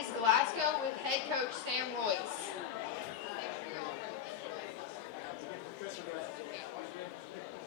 is Glasgow with head coach Sam Royce.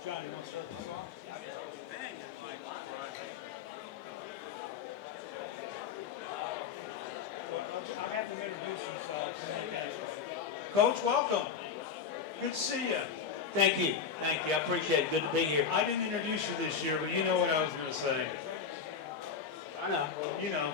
John, you want to start this off? Well, I'll have them introduce themselves. Coach, welcome. Good to see you. Thank you. Thank you. I appreciate it. Good to be here. I didn't introduce you this year, but you know what I was going to say. I know. You know.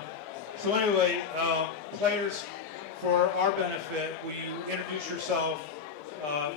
So anyway, players, for our benefit, will you introduce yourself,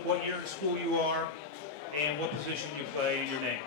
what year in school you are, and what position you play, and your name?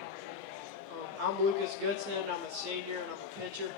I'm Lucas Goodson. I'm a senior and I'm a pitcher.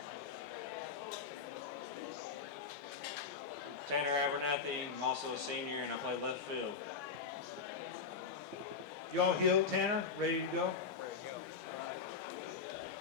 Tanner Abernathy, I'm also a senior and I play left field. You all healed, Tanner? Ready to go?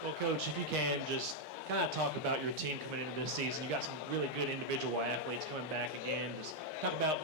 Well, Coach, if you can just kind of talk about your team coming into this season. You got some really good individual athletes coming back again. Just talk about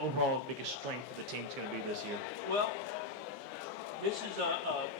overall biggest strength of the team's going to be this year. Well, this is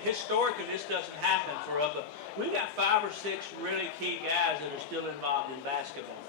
historically this doesn't happen for us. But we got 5 or 6 really key guys that are still involved in basketball.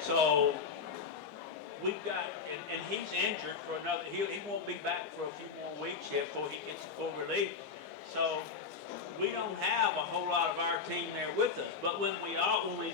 So we've got, and he's injured for another. He won't be back for a few more weeks yet before he gets full relief. So we don't have a whole lot of our team there with us. But when we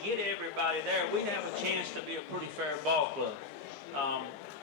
get everybody there, we have a chance to be a pretty fair ball club.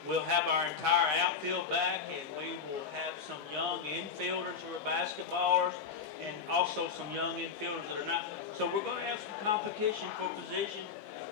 We'll have our entire outfield back, and we will have some young infielders who are basketballers, and also some young infielders that are not. So we're going to have some competition for position.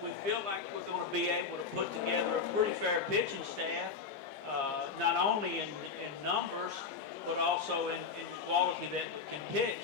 We feel like we're going to be able to put together a pretty fair pitching staff, not only in numbers, but also in quality that can pitch.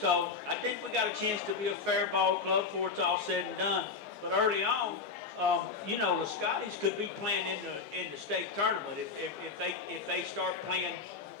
So I think we got a chance to be a fair ball club before it's all said and done. But early on, the Scotties could be playing in the state tournament if they start playing,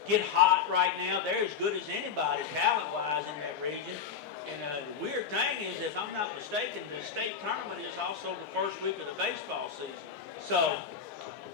get hot right now. They're as good as anybody talent-wise in that region. And the weird thing is, if I'm not mistaken, the state tournament is also the first week of the baseball season. So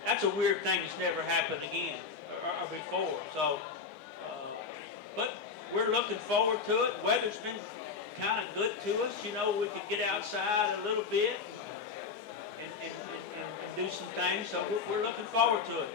that's a weird thing that's never happened again or before. So, but we're looking forward to it. Weather's been kind of good to us. You know, we could get outside a little bit and do some things. So we're looking forward to it.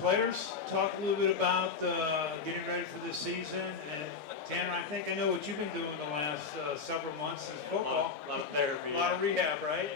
Players, talk a little bit about getting ready for this season. And Tanner, I think I know what you've been doing the last several months since football. A lot of therapy. A lot of rehab, right?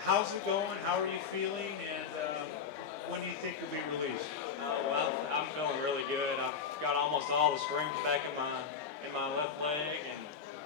How's it going? How are you feeling? And when do you think you'll be released? Well, I'm feeling really good. I've got almost all the strength back in my left leg, and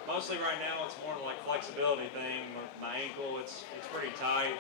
mostly right now it's more like flexibility thing with my ankle. It's pretty tight,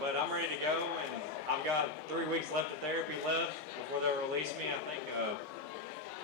but I'm ready to go, and I've got 3 weeks left of therapy left before they'll release me. I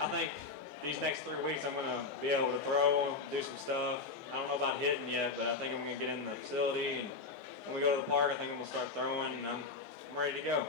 think these next 3 weeks I'm going to be able to throw, do some stuff. I don't know about hitting yet, but I think I'm going to get in the facility, and when we go to the park, I think I'm going to start throwing, and I'm ready to go.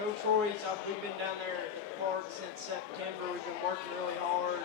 Coach Royce, we've been down there at the park since September. We've been working really hard.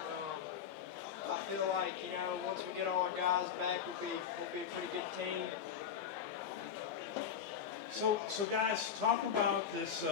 I feel like, once we get all our guys back, we'll be a pretty good team. So guys, talk about this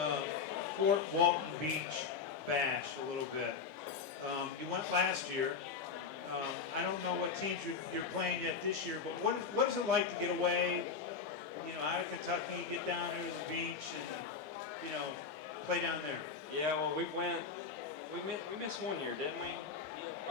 Fort Walton Beach bash a little bit. You went last year. I don't know what teams you're playing yet this year, but what is it like to get away, out of Kentucky, get down here to the beach and, play down there? Yeah, well, we missed 1 year, didn't we?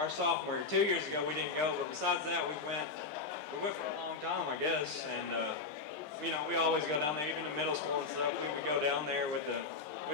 Our sophomore year. 2 years ago we didn't go, but besides that we went for a long time, I guess. And we always go down there, even in middle school and stuff. We would go down there we'd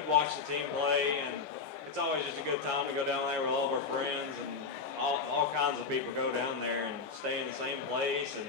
watch the team play, and it's always just a good time to go down there with all of our friends, and all kinds of people go down there and stay in the same place. And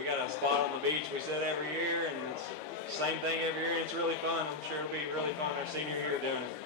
we got a spot on the beach we sit every year, and it's the same thing every year. It's really fun. I'm sure it'll be really fun our senior year doing it.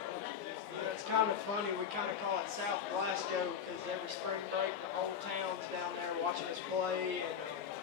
It's kind of funny. We kind of call it South Glasgow because every spring break the whole town's down there watching us play, and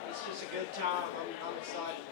it's just a good time. I'm excited.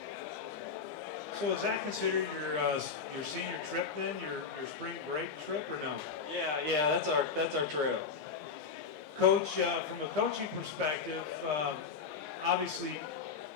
So is that considered your senior trip then, your spring break trip, or no? Yeah, that's our trip. Coach, from a coaching perspective, obviously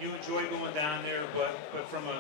you enjoy going down there, but from a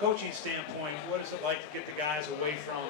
coaching standpoint, what is it like to get the guys away from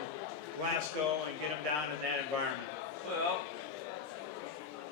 Glasgow and get them down in that environment? Well,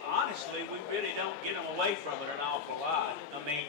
honestly, we really don't get them away from it an awful lot. I mean,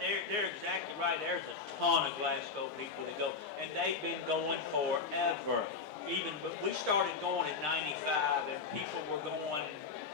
They're exactly right. There's a ton of Glasgow people that go, and they've been going forever. Even but we started going in '95, and people were going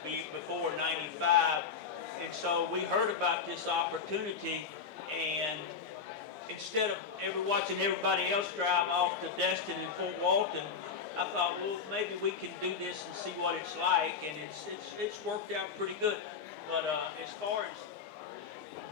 before '95, and so we heard about this opportunity, and instead of watching everybody else drive off to Destin and Fort Walton, I thought, well, maybe we can do this and see what it's like, and it's worked out pretty good. But as far as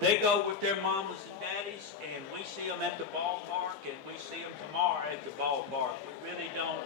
they go with their mamas and daddies, and we see them at the ballpark, and we see them tomorrow at the ballpark. We really don't.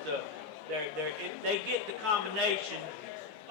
They get the combination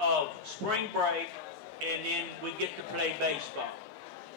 of spring break, and then we get to play baseball.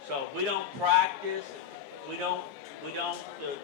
So we don't practice. We don't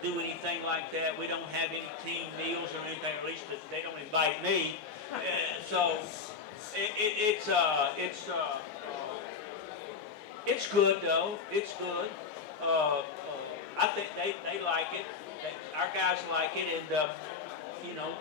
do anything like that. We don't have any team meals or anything. At least they don't invite me. So it's good though. It's good. I think they like it. Our guys like it, and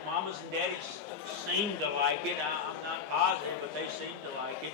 mamas and daddies seem to like it. I'm not positive, but they seem to like it.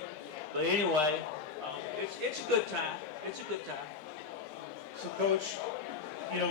But anyway, it's a good time. It's a good time. So, Coach,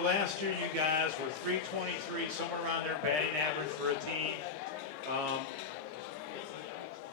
last year you guys were 323, somewhere around there, batting average for a team.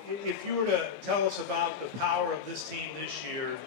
If you were to tell us about the power of this team this year,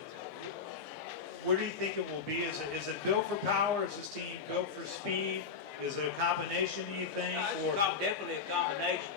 where do you think it will be? Is it built for power? Is this team built for speed? Is it a combination, do you think? Definitely a combination.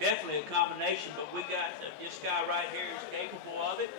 Definitely a combination, but we got this guy right here is capable of it.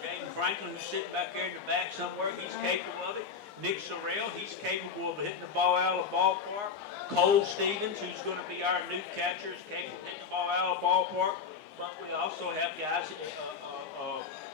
James Franklin, who's sitting back there in the back somewhere, he's capable of it. Nick Sorrell, he's capable of hitting the ball out of the ballpark. Cole Stevens, who's going to be our new catcher, is capable of hitting the ball out of the ballpark. But we also have guys,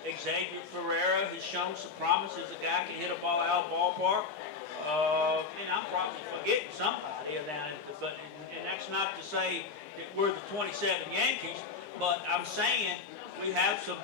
Xavier Ferreira has shown some promise as a guy can hit a ball out of the ballpark. And I'm probably forgetting somebody down at and that's not to say that we're the 27 Yankees, but I'm saying we have some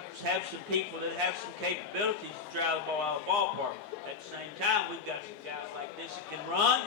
people that have some capabilities to drive the ball out of the ballpark. At the same time, we've got some guys like this that can run.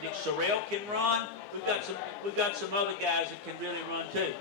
Nick Sorrell can run. We've got some other guys that can really run too.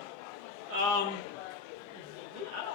I don't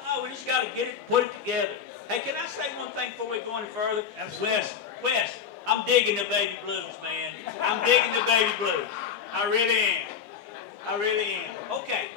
know. We just got to put it together. Hey, can I say one thing before we go any further? Absolutely. Wes, I'm digging the baby blues, man. I'm digging the baby blues. I really am. Okay.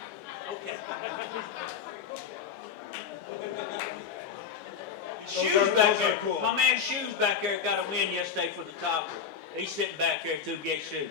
Shoes back there. Cool. My man Shoes back there got a win yesterday for the Topper. He's sitting back there too, get Shoes.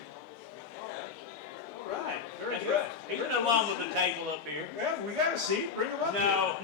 Right. Very That's good. right. He's been along with the table up here. Yeah, we got a seat. Bring him up. No.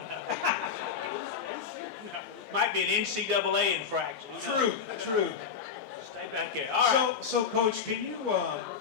Might be an NCAA infraction. True. Stay back there. All right. So Coach, can you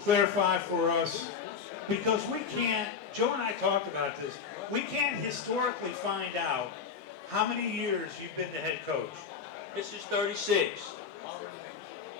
clarify for us, because we can't, Joe and I talked about this, we can't historically find out how many years you've been the head coach. This is 36.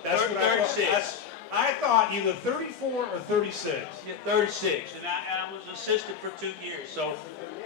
That's what I thought. 36. I thought either 34 or 36. Yeah, 36, and I was assistant for 2 years. So,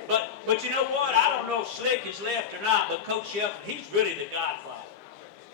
but you know what? I don't know if Slick is left or not, but Coach Shelton, he's really the godfather.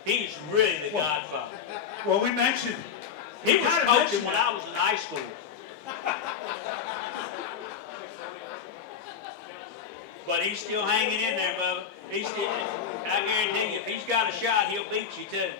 He's really the godfather. Well, we mentioned. He was coaching when I was in high school. But he's still hanging in there, Bubba. I guarantee you, if he's got a shot, he'll beat you too.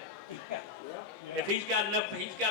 If he's got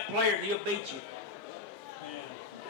players, he'll beat you.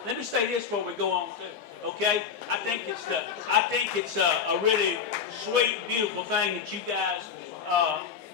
Let me say this before we go on too. Okay? I think it's a really sweet, beautiful thing that you guys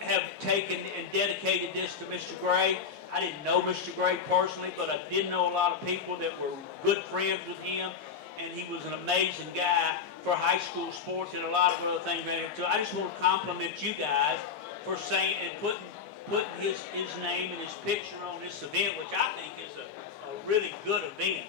have taken and dedicated this to Mr. Gray. I didn't know Mr. Gray personally, but I did know a lot of people that were good friends with him, and he was an amazing guy for high school sports and a lot of other things. I just want to compliment you guys for saying and putting his name and his picture on this event, which I think is a really good event.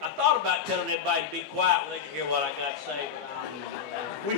I thought about telling everybody to be quiet when they could hear what I got to say, but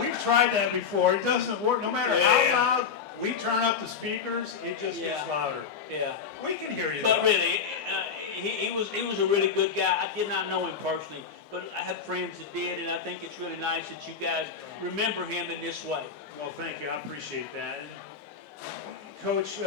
We've tried that before. It doesn't work. No matter how loud we turn up the speakers, it just gets louder. Yeah. We can hear you. But really, he was a really good guy. I did not know him personally, but I have friends that did, and I think it's really nice that you guys remember him in this way. Well, thank you. I appreciate that. And Coach,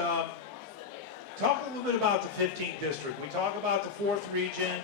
talk a little bit about the 15th district. We talk about the 4th region,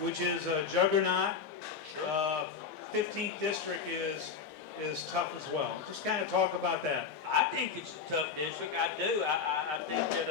which is a juggernaut. 15th district is is tough as well. Just kind of talk about that. I think it's a tough district. I do. I think that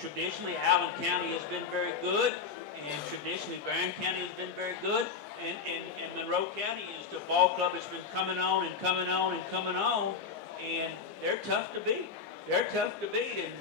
traditionally Allen County has been very good, and traditionally Grand County has been very good, and Monroe County is the ball club that's been coming on and coming on and coming on, and they're tough to beat. They're tough to beat, and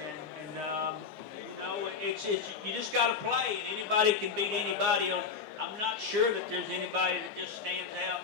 it's you just got to play, and anybody can beat anybody. I'm not sure that there's anybody that just stands out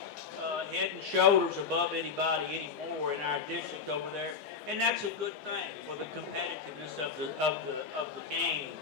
head and shoulders above anybody anymore in our district over there, and that's a good thing for the competitiveness of the games.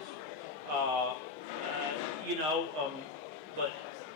But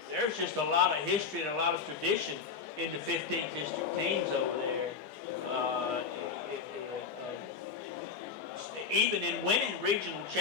there's just a lot of history and a lot of tradition in the 15th district teams over there. Even in winning regional championships.